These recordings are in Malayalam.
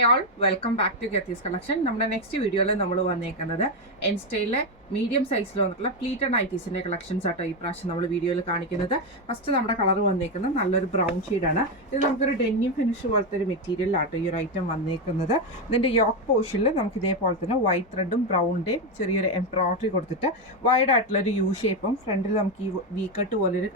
Hi all, welcome back to Gathi's collection. നമ്മുടെ നെക്സ്റ്റ് വീഡിയോയിൽ നമ്മൾ വന്നേക്കുന്നത് എൻ സ്റ്റൈലിലെ മീഡിയം സൈസിൽ വന്നിട്ടുള്ള പ്ലീറ്റഡ് നൈറ്റീസിൻ്റെ കളക്ഷൻസ് ആട്ടോ ഈ പ്രാവശ്യം നമ്മൾ വീഡിയോയിൽ കാണിക്കുന്നത്. ഫസ്റ്റ് നമ്മുടെ കളർ വന്നേക്കുന്നത് നല്ലൊരു ബ്രൗൺ ഷെയ്ഡാണ്. ഇത് നമുക്കൊരു ഡെന്നിം ഫിനിഷ് പോലത്തെ ഒരു മെറ്റീരിയലാട്ടോ ഈ ഒരു ഐറ്റം വന്നേക്കുന്നത്. ഇതിൻ്റെ യോക്ക് പോർഷനിൽ നമുക്ക് ഇതേപോലെ തന്നെ വൈറ്റ് ത്രെഡും ബ്രൗണിൻ്റെയും ചെറിയൊരു എംബ്രോയിഡറി കൊടുത്തിട്ട് വൈഡ് ആയിട്ടുള്ളൊരു യു ഷേപ്പും ഫ്രണ്ടിൽ നമുക്ക് ഈ വീക്കട്ട് പോലൊരു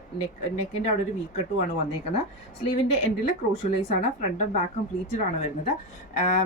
നെക്കിൻ്റെ അവിടെ ഒരു വീക്കട്ടുമാണ് വന്നേക്കുന്നത്. സ്ലീവിൻ്റെ എൻഡിൽ ക്രോഷോ ലേസ് ആണ്. ഫ്രണ്ടും ബാക്കും പ്ലീറ്റഡ് ആണ് വരുന്നത്.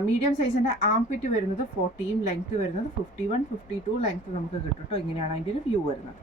മീഡിയം സൈസിൻ്റെ ആംപിറ്റ് വരുന്നത് 40, ലെങ്ത് വരുന്നത് 51, 52 ലെങ്ത് നമുക്ക് കിട്ടും കേട്ടോ. ഇങ്ങനെയാണ് അതിൻ്റെ ഒരു വ്യൂ വരുന്നത്.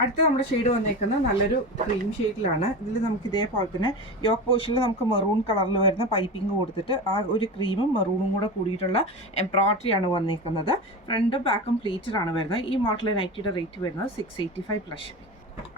അടുത്ത നമ്മുടെ ഷെയ്ഡ് വന്നേക്കുന്നത് നല്ലൊരു ക്രീം ഷെയ്ഡിലാണ്. ഇതിൽ നമുക്ക് ഇതേപോലെ തന്നെ യോക്ക് പോർഷനിൽ നമുക്ക് മെറൂൺ കളറിൽ വരുന്ന പൈപ്പിംഗ് കൊടുത്തിട്ട് ആ ഒരു ക്രീമും മെറൂണും കൂടെ കൂടിയിട്ടുള്ള എംബ്രോയിഡറി ആണ് വന്നേക്കുന്നത്. ഫ്രണ്ടും ബാക്കും പ്ലീറ്റഡ് ആണ് വരുന്നത്. ഈ മോഡൽ നൈറ്റിയുടെ റേറ്റ് വരുന്നത് 685 പ്ലസ്.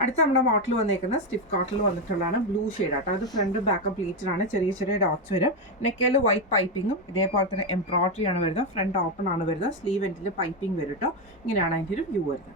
അടുത്ത നമ്മുടെ മോഡൽ വന്നേക്കുന്നത് സ്റ്റിഫ് കോട്ടണിൽ വന്നിട്ടുള്ളതാണ്. ബ്ലൂ ഷെയ്ഡ് ആട്ടോ. അത് ഫ്രണ്ട് ബാക്ക് പ്ലീറ്റഡ് ആണ്. ചെറിയ ചെറിയ ഡോട്ട്സ് വരും. നെക്കയിൽ വൈറ്റ് പൈപ്പിങ്ങും ഇതേപോലെ തന്നെ എംബ്രോയിഡറി ആണ് വരുന്നത്. ഫ്രണ്ട് ഓപ്പൺ ആണ് വരുന്നത്. സ്ലീവ് എൻഡിൽ പൈപ്പിംഗ് വരും കേട്ടോ. ഇങ്ങനെയാണ് അതിൻ്റെ ഒരു വ്യൂ വരുന്നത്.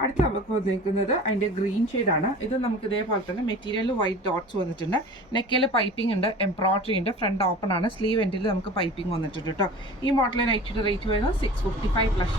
അടുത്ത നമുക്ക് വന്നിരിക്കുന്നത് അതിൻ്റെ ഗ്രീൻ ഷെയ്ഡാണ്. ഇത് നമുക്ക് ഇതേപോലെ തന്നെ മെറ്റീരിയലിൽ വൈറ്റ് ഡോട്ട്സ് വന്നിട്ടുണ്ട്. നെക്കയിൽ പൈപ്പിംഗ് ഉണ്ട്, എംബ്രോയിഡറി ഉണ്ട്, ഫ്രണ്ട് ഓപ്പൺ ആണ്. സ്ലീവ് എൻഡിൽ നമുക്ക് പൈപ്പിംഗ് വന്നിട്ടുണ്ട് കേട്ടോ. ഈ മോഡലിന് നൈറ്റിയുടെ റേറ്റ് വരുന്നത് 655 പ്ലസ്.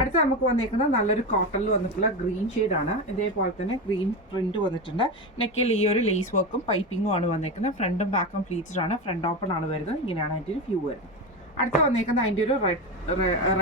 അടുത്ത നമുക്ക് വന്നേക്കുന്നത് നല്ലൊരു കോട്ടണിൽ വന്നിട്ടുള്ള ഗ്രീൻ ഷെയ്ഡാണ്. ഇതേപോലെ തന്നെ ഗ്രീൻ പ്രിന്റ് വന്നിട്ടുണ്ട്. നെക്കിൽ ഈ ഒരു ലേസ് വർക്കും പൈപ്പിങ്ങും ആണ് വന്നേക്കുന്നത്. ഫ്രണ്ടും ബാക്കും പ്ലീറ്റഡ് ആണ്. ഫ്രണ്ട് ഓപ്പൺ ആണ് വരുന്നത്. ഇങ്ങനെയാണ് അതിൻ്റെ ഒരു വ്യൂ വരുന്നത്. അടുത്ത വന്നേക്കുന്നത് അതിൻ്റെ ഒരു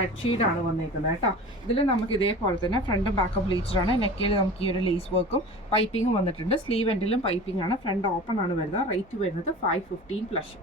റെഡ് ഷെയ്ഡാണ് വന്നേക്കുന്നത് കേട്ടോ. ഇതിൽ നമുക്ക് ഇതേപോലെ തന്നെ ഫ്രണ്ടും ബാക്കും പ്ലീറ്റഡ് ആണ്. നെക്കിൽ നമുക്ക് ഈ ഒരു ലേസ് വർക്കും പൈപ്പിങ്ങും വന്നിട്ടുണ്ട്. സ്ലീവ് എൻഡിലും പൈപ്പിംഗ് ആണ്. ഫ്രണ്ട് ഓപ്പൺ ആണ് വരുന്നത്. റേറ്റ് വരുന്നത് 515 പ്ലസ്.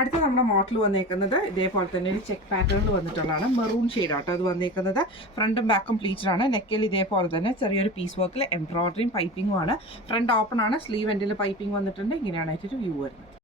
അടുത്ത നമ്മുടെ മോഡൽ വന്നേക്കുന്നത് ഇതേപോലെ തന്നെ ഒരു ചെക്ക് പാറ്റേണിൽ വന്നിട്ടുള്ളതാണ്. മെറൂൺ ഷെയ്ഡ് ആട്ടോ അത് വന്നേക്കുന്നത്. ഫ്രണ്ടും ബാക്കും പ്ലീറ്റഡ് ആണ്. നെക്കിൽ ഇതേപോലെ തന്നെ ചെറിയൊരു പീസ് വർക്കിൽ എംബ്രോയിഡറിയും പൈപ്പിങ്ങും ആണ്. ഫ്രണ്ട് ഓപ്പൺ ആണ്. സ്ലീവ് എൻഡിൽ പൈപ്പിംഗ് വന്നിട്ടുണ്ട്. ഇങ്ങനെയാണ് അതിൻ്റെ വ്യൂ വരുന്നത്.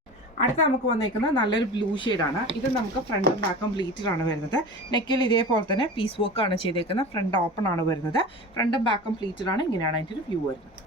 അടുത്ത നമുക്ക് വന്നേക്കുന്നത് നല്ലൊരു ബ്ലൂ ഷെയ്ഡാണ്. ഇത് നമുക്ക് ഫ്രണ്ടും ബാക്കും പ്ലീറ്റഡ് ആണ് വരുന്നത്. നെക്കിൽ ഇതേപോലെ തന്നെ പീസ് വർക്കാണ് ചെയ്തേക്കുന്നത്. ഫ്രണ്ട് ഓപ്പൺ ആണ് വരുന്നത്. ഫ്രണ്ടും ബാക്കും പ്ലീറ്റഡ് ആണ്. ഇങ്ങനെയാണ് അതിൻ്റെ ഒരു വ്യൂ വരുന്നത്.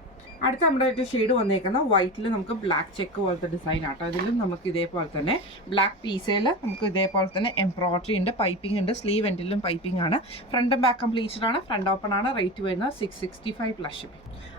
അടുത്ത നമ്മുടെ ഷെയ്ഡ് വന്നേക്കുന്ന വൈറ്റിൽ നമുക്ക് ബ്ലാക്ക് ചെക്ക് പോലത്തെ ഡിസൈൻ ആട്ടോ. അതിലും നമുക്ക് ഇതേപോലെ തന്നെ ബ്ലാക്ക് പീസയിൽ നമുക്ക് ഇതേപോലെ തന്നെ എംബ്രോയിഡറി ഉണ്ട്, പൈപ്പിംഗ് ഉണ്ട്. സ്ലീവ് എൻഡിലും പൈപ്പിംഗ് ആണ്. ഫ്രണ്ടും ബാക്ക് കംപ്ലീറ്റഡ് ആണ്. ഫ്രണ്ട് ഓപ്പൺ ആണ്. റേറ്റ് വരുന്നത് 665 പ്ലസ്.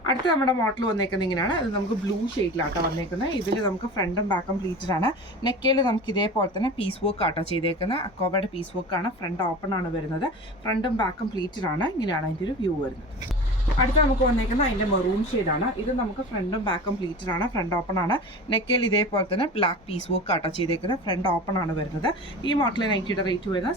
അടുത്ത നമ്മുടെ മോഡൽ വന്നേക്കുന്നത് ഇങ്ങനെയാണ്. ഇത് നമുക്ക് ബ്ലൂ ഷെയ്ഡിലാട്ടോ വന്നേക്കുന്നത്. ഇതിൽ നമുക്ക് ഫ്രണ്ടും ബാക്കും പ്ലീറ്റഡ് ആണ്. നെക്കയിൽ നമുക്ക് ഇതേപോലെ തന്നെ പീസ് വർക്ക് ആട്ടോ ചെയ്തേക്കുന്നത്. അക്കോബയുടെ പീസ് വർക്കാണ്. ഫ്രണ്ട് ഓപ്പൺ ആണ് വരുന്നത്. ഫ്രണ്ടും ബാക്കും പ്ലീറ്റഡ് ആണ്. ഇങ്ങനെയാണ് അതിൻ്റെ ഒരു വ്യൂ വരുന്നത്. അടുത്ത നമുക്ക് വന്നേക്കുന്നത് അതിൻ്റെ മെറൂൺ ഷെയ്ഡാണ്. ഇത് നമുക്ക് ഫ്രണ്ടും ബാക്കും പ്ലീറ്റഡ് ആണ്. ഫ്രണ്ട് ഓപ്പൺ ആണ്. നെക്കയിൽ ഇതേപോലെ തന്നെ ബ്ലാക്ക് പീസ് വർക്ക് ആട്ടോ ചെയ്തേക്കുന്നത്. ഫ്രണ്ട് ഓപ്പൺ ആണ് വരുന്നത്. ഈ മോഡൽ നൈറ്റിയുടെ റേറ്റ് വരുന്നത്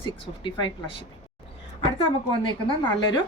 655 പ്ലസ്. അടുത്ത നമുക്ക് വന്നേക്കുന്ന നല്ലൊരു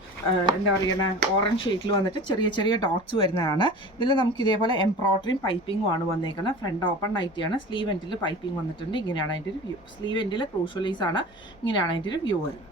എന്താ പറയുക ഓറഞ്ച് ഷെയ്ഡിൽ വന്നിട്ട് ചെറിയ ചെറിയ ഡോട്ട്സ് വരുന്നതാണ്. ഇതിൽ നമുക്ക് ഇതേപോലെ എംബ്രോയിഡറിയും പൈപ്പിങ്ങും ആണ് വന്നേക്കുന്നത്. ഫ്രണ്ട് ഓപ്പൺ നൈറ്റിയാണ്. സ്ലീവ് എൻഡിൽ പൈപ്പിംഗ് വന്നിട്ടുണ്ട്. ഇങ്ങനെയാണ് അതിൻ്റെ ഒരു വ്യൂ. സ്ലീവ് എൻഡിൽ ക്രോഷോ ലേസ് ആണ്. ഇങ്ങനെയാണ് അതിൻ്റെ ഒരു വ്യൂ വരുന്നത്.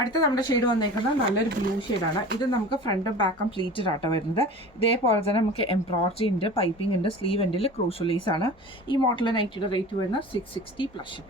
അടുത്ത നമ്മുടെ ഷെയ്ഡ് വന്നേക്കുന്നത് നല്ലൊരു ബ്ലൂ ഷെയ്ഡാണ്. ഇത് നമുക്ക് ഫ്രണ്ടും ബാക്കും പ്ലീറ്റഡ് ആട്ടോ വരുന്നത്. ഇതേപോലെ തന്നെ നമുക്ക് എംബ്രോയിഡറി ഉണ്ട്, പൈപ്പിംഗ് ഉണ്ട്. സ്ലീവ് എൻഡിൽ ക്രോഷോ ലേസ് ആണ്. ഈ മോഡൽ നൈറ്റിയുടെ റേറ്റ് വരുന്നത് 660 പ്ലസ്.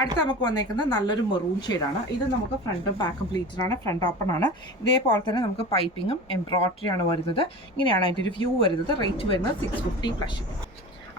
അടുത്ത നമുക്ക് വന്നേക്കുന്നത് നല്ലൊരു മെറൂൺ ഷെയ്ഡാണ്. ഇത് നമുക്ക് ഫ്രണ്ടും ബാക്കും പ്ലീറ്റഡ് ആണ്. ഫ്രണ്ട് ഓപ്പൺ ആണ്. ഇതേപോലെ തന്നെ നമുക്ക് പൈപ്പിങ്ങും എംബ്രോയിഡറി ആണ് വരുന്നത്. ഇങ്ങനെയാണ് അതിൻ്റെ ഒരു വ്യൂ വരുന്നത്. റേറ്റ് വരുന്നത് 650 പ്ലസ്.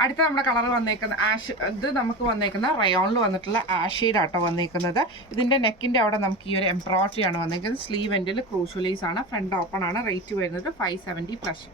അടുത്ത നമ്മുടെ കളർ വന്നേക്കുന്ന ആഷ്. ഇത് നമുക്ക് വന്നേക്കുന്ന റയോണിൽ വന്നിട്ടുള്ള ആഷ് ഷെയ്ഡ് ആട്ടോ വന്നേക്കുന്നത്. ഇതിൻ്റെ നെക്കിൻ്റെ അവിടെ നമുക്ക് ഈ ഒരു എംബ്രോയിഡറി ആണ് വന്നേക്കുന്നത്. സ്ലീവ് എൻഡിൽ ക്രോഷോ ലേസ് ആണ്. ഫ്രണ്ട് ഓപ്പൺ ആണ്. റേറ്റ് വരുന്നത് 570 പ്ലസ്.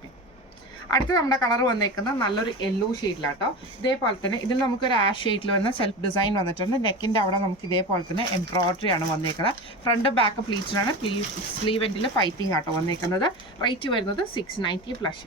അടുത്ത നമ്മുടെ കളർ വന്നേക്കുന്ന നല്ലൊരു യെല്ലോ ഷെയ്ഡിലാട്ടോ. ഇതേപോലെ തന്നെ ഇതിൽ നമുക്കൊരു ആഷ് ഷെയ്ഡിൽ വന്ന സെൽഫ് ഡിസൈൻ വന്നിട്ടുണ്ട്. നെക്കിൻ്റെ അവിടെ നമുക്ക് ഇതേപോലെ തന്നെ എംബ്രോയിഡറി ആണ് വന്നേക്കുന്നത്. ഫ്രണ്ട് ബാക്ക് പ്ലീറ്റഡ് ആണ്. സ്ലീവ് എൻഡിൽ പൈപ്പിംഗ് ആട്ടോ വന്നേക്കുന്നത്. റേറ്റ് വരുന്നത് 690 പ്ലസ്.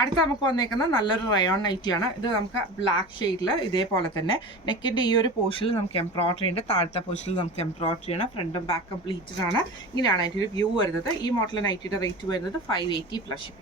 അടുത്ത നമുക്ക് വന്നേക്കുന്നത് നല്ലൊരു റയോൺ നൈറ്റിയാണ്. ഇത് നമുക്ക് ബ്ലാക്ക് ഷെയ്ഡിൽ ഇതേപോലെ തന്നെ നെക്കിൻ്റെ ഈ ഒരു പോർഷനിൽ നമുക്ക് എംബ്രോയിഡറി ഉണ്ട്. താഴത്തെ പോർഷനിൽ നമുക്ക് എംബ്രോയിഡറി ആണ്. ഫ്രണ്ടും ബാക്ക് കംപ്ലീറ്റഡ് ആണ്. ഇങ്ങനെയാണ് അതിൻ്റെ ഒരു വ്യൂ വരുന്നത്. ഈ മോഡൽ നൈറ്റിയുടെ റേറ്റ് വരുന്നത് 580 പ്ലസ്.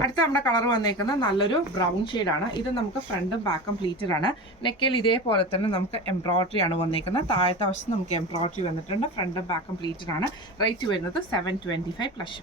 അടുത്ത നമ്മുടെ കളർ വന്നേക്കുന്നത് നല്ലൊരു ബ്രൗൺ ഷെയ്ഡാണ്. ഇത് നമുക്ക് ഫ്രണ്ടും ബാക്കും പ്ലീറ്റഡ് ആണ്. നെക്കിൽ ഇതേപോലെ തന്നെ നമുക്ക് എംബ്രോയിഡറി ആണ് വന്നേക്കുന്നത്. താഴത്തെ വശത്ത് നമുക്ക് എംബ്രോയിഡറി വന്നിട്ടുണ്ട്. ഫ്രണ്ടും ബാക്കും പ്ലീറ്റഡ് ആണ്. റേറ്റ് വരുന്നത് 725 പ്ലസ്.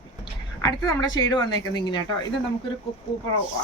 അടുത്ത നമ്മുടെ ഷെയ്ഡ് വന്നേക്കുന്നത് ഇങ്ങനെ കേട്ടോ. ഇത് നമുക്കൊരു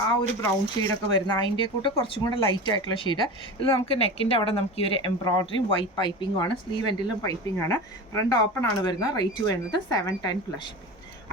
ആ ഒരു ബ്രൗൺ ഷെയ്ഡൊക്കെ വരുന്ന അതിൻ്റെ കൂട്ട് കുറച്ചും കൂടെ ലൈറ്റ് ആയിട്ടുള്ള ഷെയ്ഡ്. ഇത് നമുക്ക് നെക്കിൻ്റെ അവിടെ നമുക്ക് ഈ ഒരു എംബ്രോയിഡറിയും വൈറ്റ് പൈപ്പിംഗും ആണ്. സ്ലീവ് എൻഡിലും പൈപ്പിംഗ് ആണ്. ഫ്രണ്ട് ഓപ്പൺ ആണ് വരുന്നത്. റേറ്റ് വരുന്നത് 710 പ്ലസ്.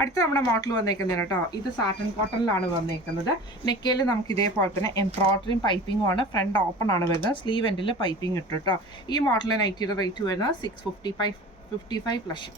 അടുത്ത നമ്മുടെ മോഡൽ വന്നേക്കുന്നത് കേട്ടോ. ഇത് സാറ്റൻ കോട്ടണിലാണ് വന്നേക്കുന്നത്. നെക്കയിൽ നമുക്ക് ഇതേപോലെ തന്നെ എംബ്രോയിഡറിയും പൈപ്പിംഗും ആണ്. ഫ്രണ്ട് ഓപ്പൺ ആണ് വരുന്നത്. സ്ലീവ് എൻഡിൽ പൈപ്പിംഗ് ഇട്ടു കേട്ടോ. ഈ മോഡൽ നൈറ്റിയുടെ റേറ്റ് വരുന്നത് 655 പ്ലസ്.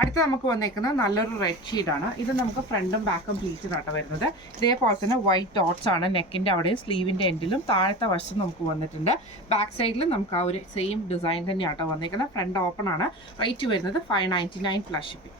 അടുത്ത നമുക്ക് വന്നേക്കുന്നത് നല്ലൊരു റെഡ് ഷെയ്ഡാണ്. ഇത് നമുക്ക് ഫ്രണ്ടും ബാക്കും പ്ലീറ്റഡ് ആട്ടോ വരുന്നത്. ഇതേപോലെ തന്നെ വൈറ്റ് ഡോട്ട്സ് ആണ് നെക്കിൻ്റെ അവിടെയും സ്ലീവിൻ്റെ എൻഡിലും താഴത്തെ വശം നമുക്ക് വന്നിട്ടുണ്ട്. ബാക്ക് സൈഡിൽ നമുക്ക് ആ ഒരു സെയിം ഡിസൈൻ തന്നെയാട്ടോ വന്നേക്കുന്നത്. ഫ്രണ്ട് ഓപ്പൺ ആണ്. റേറ്റ് വരുന്നത് 599 പ്ലസ് ഷിപ്പിംഗ്.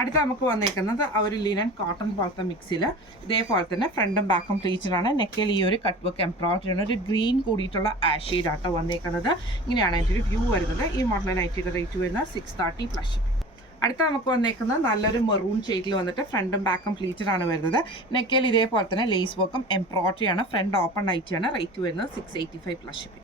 അടുത്ത നമുക്ക് വന്നേക്കുന്നത് ആ ഒരു ലിനൻ കോട്ടൺ പോലത്തെ മിക്സിൽ ഇതേപോലെ തന്നെ ഫ്രണ്ടും ബാക്കും പ്ലീറ്റഡ് ആണ്. നെക്കിൽ ഈ ഒരു കട്ട് വർക്ക് എംബ്രോയിഡറി ആണ്. ഒരു ഗ്രീൻ കൂടിയിട്ടുള്ള ആഷ് ഷെയ്ഡ് ആട്ടോ വന്നേക്കുന്നത്. ഇങ്ങനെയാണ് അതിൻ്റെ ഒരു വ്യൂ വരുന്നത്. ഈ മോഡൽ നൈറ്റിയുടെ റേറ്റ് വരുന്നത് 630 പ്ലസ് ഷിപ്പിംഗ്. അടുത്ത നമുക്ക് വന്നേക്കുന്നത് നല്ലൊരു മെറൂൺ ഷെയ്ഡിൽ വന്നിട്ട് ഫ്രണ്ടും ബാക്കും പ്ലീറ്റഡ് ആണ് വരുന്നത്. നെക്കിൽ ഇതേപോലെ തന്നെ ലേസ് വർക്കും എംബ്രോയിഡറി ആണ്. Front open നൈറ്റിയാണ്. റേറ്റ് വരുന്നത് 685 പ്ലസ് ഷിപ്പിംഗ്.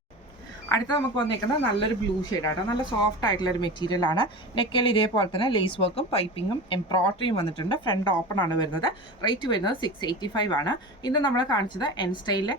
അടുത്ത നമുക്ക് വന്നേക്കുന്നത് നല്ലൊരു ബ്ലൂ ഷെയ്ഡാണ്. നല്ല സോഫ്റ്റ് ആയിട്ടുള്ള ഒരു മെറ്റീരിയൽ ആണ്. നെക്കിൽ ഇതേപോലെ തന്നെ ലേസ് വർക്കും പൈപ്പിങ്ങും എംബ്രോയിഡറിയും വന്നിട്ടുണ്ട്. ഫ്രണ്ട് ഓപ്പൺ ആണ് വരുന്നത്. റേറ്റ് വരുന്നത് 685 ആണ്. ഇന്ന് നമ്മൾ കാണിച്ചത് എൻ സ്റ്റൈലിലെ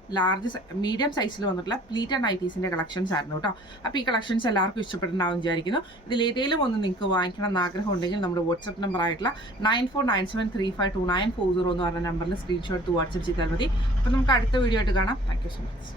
മീഡിയം സൈസിൽ വന്നിട്ടുള്ള പ്ലീറ്റഡ് നൈറ്റീസിൻ്റെ കളക്ഷൻസ് ആയിരുന്നു കേട്ടോ. അപ്പോൾ ഈ കളക്ഷൻസ് എല്ലാവർക്കും ഇഷ്ടപ്പെട്ടുണ്ടാവും വിചാരിക്കുന്നു. ഇതിലേതെങ്കിലും ഒന്ന് നിങ്ങൾക്ക് വാങ്ങിക്കണം എന്ന് ആഗ്രഹം ഉണ്ടെങ്കിൽ നമ്മുടെ വാട്സ്ആപ്പ് നമ്പർ ആയിട്ടുള്ള 9497352940 എന്ന് പറഞ്ഞ നമ്പറിൽ സ്ക്രീൻഷോട്ട് വാട്സ്ആപ്പ് ചെയ്താൽ മതി. അപ്പോൾ നമുക്ക് അടുത്ത വീഡിയോ ആയിട്ട് കാണാം. Thank you so much.